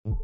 Jagat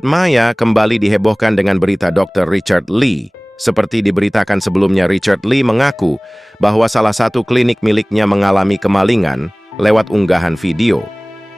maya kembali dihebohkan dengan berita Dr. Richard Lee. Seperti diberitakan sebelumnya, Richard Lee mengaku bahwa salah satu klinik miliknya mengalami kemalingan lewat unggahan video.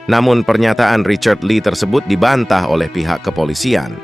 Namun pernyataan Richard Lee tersebut dibantah oleh pihak kepolisian.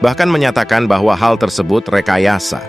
Bahkan menyatakan bahwa hal tersebut rekayasa.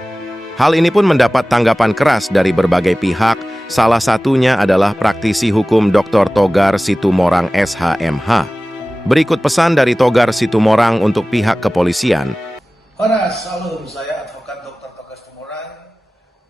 Hal ini pun mendapat tanggapan keras dari berbagai pihak, salah satunya adalah praktisi hukum Dr. Togar Situmorang SHMH. Berikut pesan dari Togar Situmorang untuk pihak kepolisian. Horas, salam, saya advokat Dr. Togar Situmorang.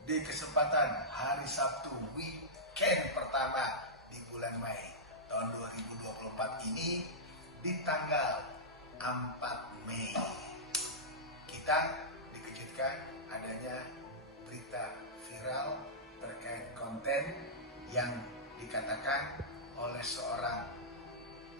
Di kesempatan hari Sabtu weekend pertama di bulan Mei tahun 2024 ini, di tanggal 4 Mei, kita dikejutkan adanya berita viral terkait konten yang dikatakan oleh seorang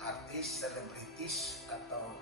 artis, selebritis, atau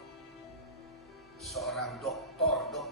seorang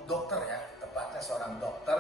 dokter ya, tepatnya seorang dokter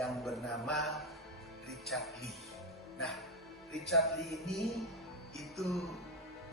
yang bernama Richard Lee. Nah, Richard Lee ini itu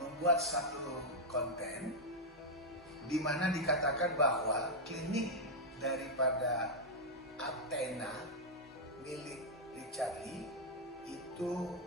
membuat satu konten di mana dikatakan bahwa klinik daripada Athena milik Richard Lee itu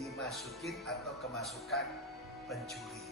dimasukin atau kemasukan pencuri.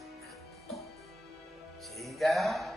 Sehingga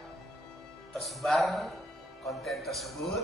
tersebar konten tersebut,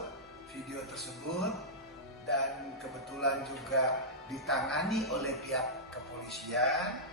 video tersebut, dan kebetulan juga ditangani oleh pihak kepolisian.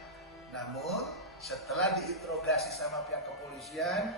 Namun setelah diinterogasi sama pihak kepolisian,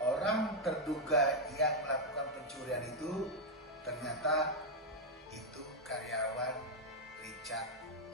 orang terduga yang melakukan pencurian itu ternyata itu karyawan Richard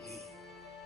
Lee,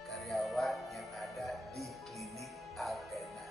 karyawan yang ada di klinik Athena.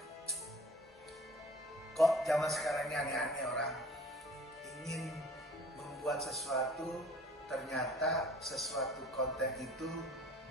Kok zaman sekarang ini aneh-aneh, orang ingin membuat sesuatu, ternyata sesuatu konten itu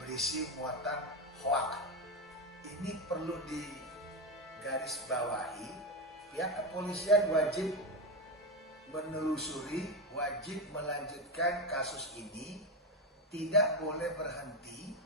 berisi muatan hoak. Ini perlu digarisbawahi, pihak kepolisian wajib menelusuri, wajib melanjutkan kasus ini, tidak boleh berhenti,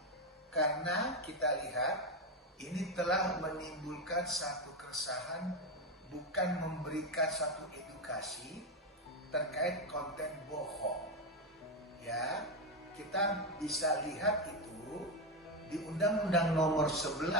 karena kita lihat ini telah menimbulkan satu keresahan, bukan memberikan satu edukasi terkait konten bohong. Ya, kita bisa lihat itu di Undang-Undang Nomor 11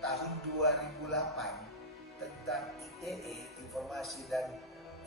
tahun 2008 tentang ITE, Informasi dan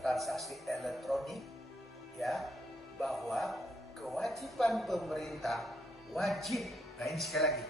Transaksi Elektronik, ya, bahwa kewajiban pemerintah wajib, nah ini sekali lagi,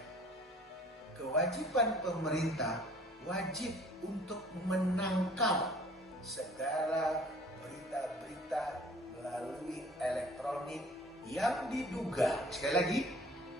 kewajiban pemerintah wajib untuk menangkal segala berita-berita melalui elektronik yang diduga, sekali lagi,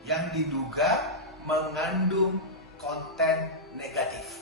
yang diduga mengandung konten negatif.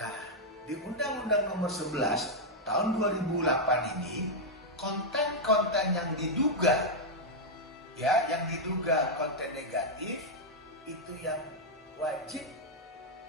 Nah, di Undang-Undang Nomor 11 tahun 2008 ini, konten-konten yang diduga, ya, yang diduga konten negatif itu yang wajib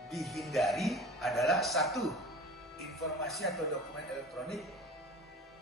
dihindari adalah satu, informasi atau dokumen elektronik,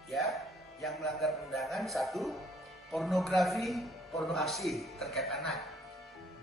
ya, yang melanggar undangan. Satu, pornografi, porno aksi terkait anak.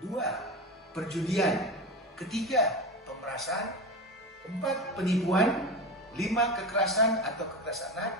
Dua, perjudian. Ketiga, pemerasan. Empat, penipuan. Lima, kekerasan atau kekerasan anak.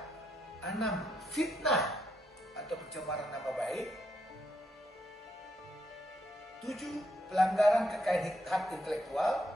Enam, fitnah atau pencemaran nama baik. Tujuh, pelanggaran kekayaan hak intelektual.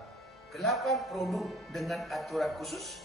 8. Produk dengan aturan khusus.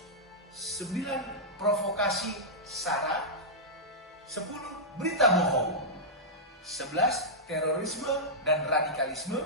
9. Provokasi SARA. 10. Berita bohong. 11. Terorisme dan radikalisme.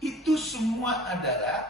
Itu semua adalah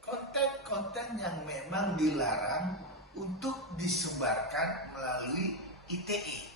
konten-konten yang memang dilarang untuk disebarkan melalui ITE,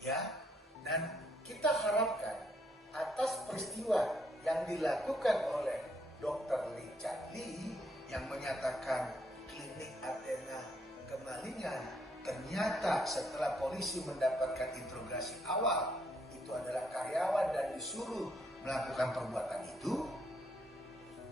ya. Dan kita harapkan atas peristiwa yang dilakukan oleh Dr. Richard Lee yang menyatakan klinik Athena kemalingan, ternyata setelah polisi mendapatkan interogasi awal itu adalah karyawan dan disuruh melakukan perbuatan itu,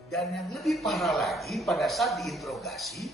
Dan yang lebih parah lagi, pada saat diinterogasi,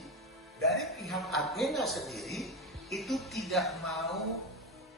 dari pihak Athena sendiri itu tidak mau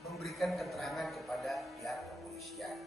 memberikan keterangan kepada pihak kepolisian.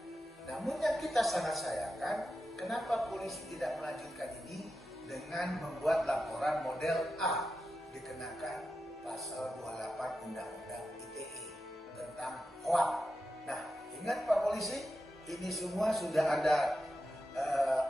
Namun yang kita sangat sayangkan, kenapa polisi tidak melanjutkan ini dengan membuat laporan model A, dikenakan pasal 28 Undang-Undang ITE tentang hoak. Nah, ingat Pak Polisi, ini semua sudah ada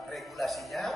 regulasinya,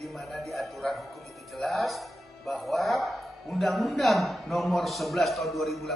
di mana di aturan hukum itu jelas bahwa Undang-Undang Nomor 11 Tahun 2018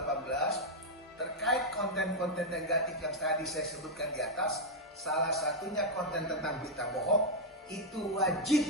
terkait konten-konten negatif yang tadi saya sebutkan di atas, salah satunya konten tentang berita bohong, itu wajib.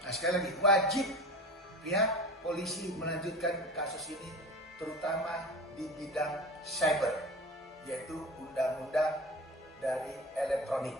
Nah, sekali lagi, wajib pihak polisi melanjutkan kasus ini, terutama di bidang cyber, yaitu undang-undang dari elektronik.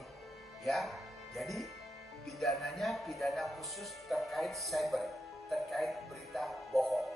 Ya, jadi pidananya pidana khusus terkait cyber, terkait berita bohong.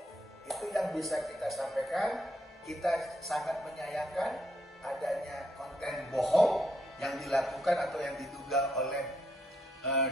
Itu yang bisa kita sampaikan. Kita sangat menyayangkan adanya konten bohong yang dilakukan atau yang diduga oleh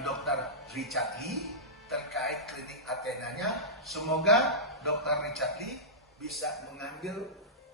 Dr. Richard Lee terkait klinik Athena-nya. Semoga Dr. Richard Lee bisa mengambil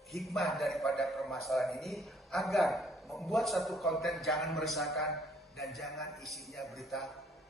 hikmah daripada permasalahan ini agar membuat satu konten jangan meresahkan dan jangan isinya berita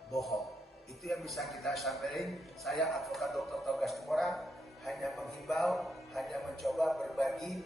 bohong. Itu yang bisa kita sampaikan. Saya advokat Dr. Togas Tumorang hanya menghimbau, hanya mencoba berbagi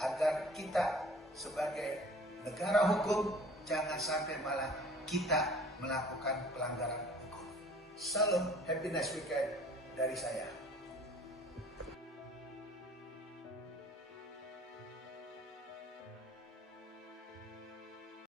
agar kita sebagai negara hukum jangan sampai malah kita melakukan pelanggaran hukum. Salam, happy nice weekend dari saya.